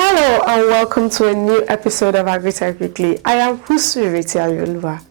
Hello and welcome to a new episode of Agritech Weekly. I am Agritech.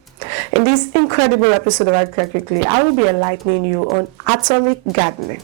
In this incredible episode of Agritech Weekly, I will be enlightening you on atomic gardening.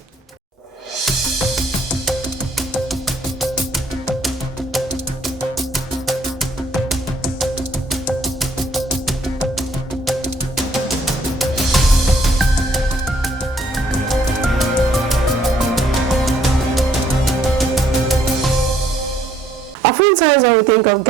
Oftentimes when we think of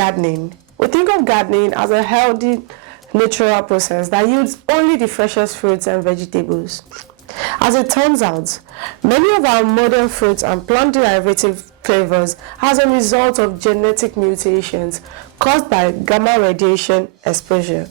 gardening as a healthy, natural process that yields only the freshest fruits and vegetables. As it turns out, many of our modern fruits and plant derivative flavors as a result of genetic mutations caused by gamma radiation exposure.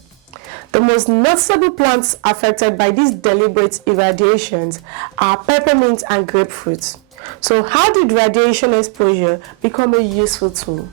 The most noticeable plants affected by these deliberate irradiations are peppermint and grapefruit. So how did radiation exposure become a useful tool?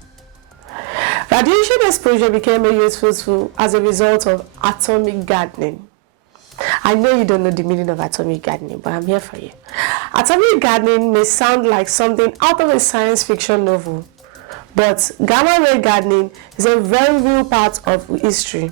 Radiation exposure became a useful tool as a result of atomic gardening. I know you don't know the meaning of atomic gardening, but I'm here for you. Atomic gardening may sound like something out of a science fiction novel, but gamma ray gardening is a very real part of history.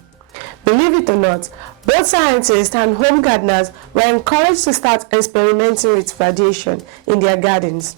Believe it or not, both scientists and home gardeners were encouraged to start experimenting with radiation in their gardens.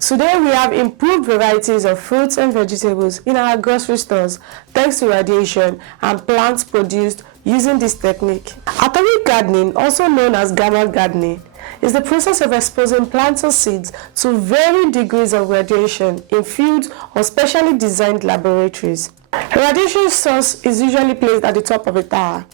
Today we have improved varieties of fruits and vegetables in our grocery stores thanks to radiation and plants produced using this technique. Atomic gardening, also known as gamma gardening, is the process of exposing plants or seeds to varying degrees of radiation in fields or specially designed laboratories. A radiation source is usually placed at the top of a tower.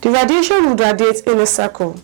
The radiation would radiate in a circle.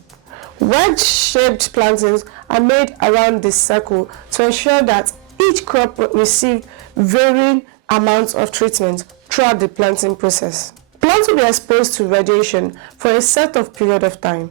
Wedge-shaped plantings are made around this circle to ensure that each crop received varying amounts of treatment throughout the planting process. Plants will be exposed to radiation for a set of period of time.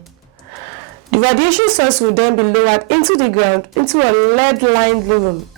The radiation source will then be lowered into the ground into a lead-lined room.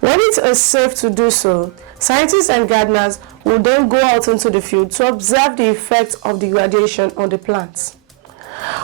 When it is safe to do so, scientists and gardeners will then go out into the field to observe the effect of the radiation on the plants.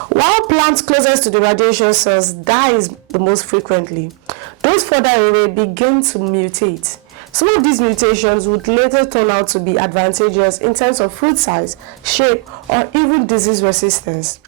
While plants closest to the radiation source die the most frequently, those further away begin to mutate. Some of these mutations would later turn out to be advantageous in terms of fruit size, shape, or even disease resistance.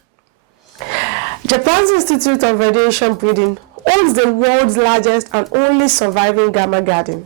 Japan's Institute of Radiation Breeding owns the world's largest and only surviving gamma garden.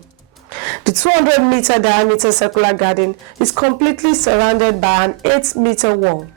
The 200-meter diameter circular garden is completely surrounded by an 8-meter wall.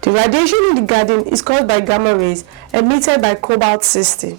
The radiation in the garden is caused by gamma rays emitted by cobalt-60.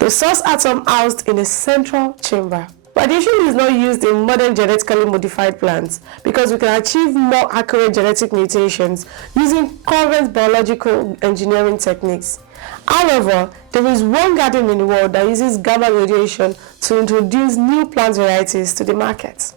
The source atom housed in a central chamber. Radiation is not used in modern genetically modified plants because we can achieve more accurate genetic mutations using current biological engineering techniques. However, there is one garden in the world that uses gamma radiation to introduce new plant varieties to the market.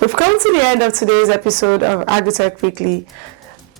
We've come to the end of today's episode of Agritech Weekly.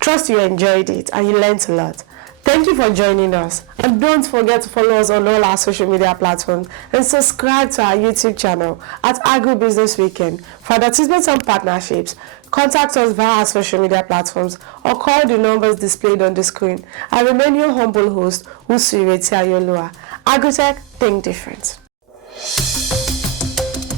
Trust you enjoyed it and you learned a lot. Thank you for joining us, and don't forget to follow us on all our social media platforms and subscribe to our YouTube channel at Agribusiness Weekend. For advertisements and partnerships, contact us via our social media platforms or call the numbers displayed on the screen. I remain your humble host, Agritech, think different.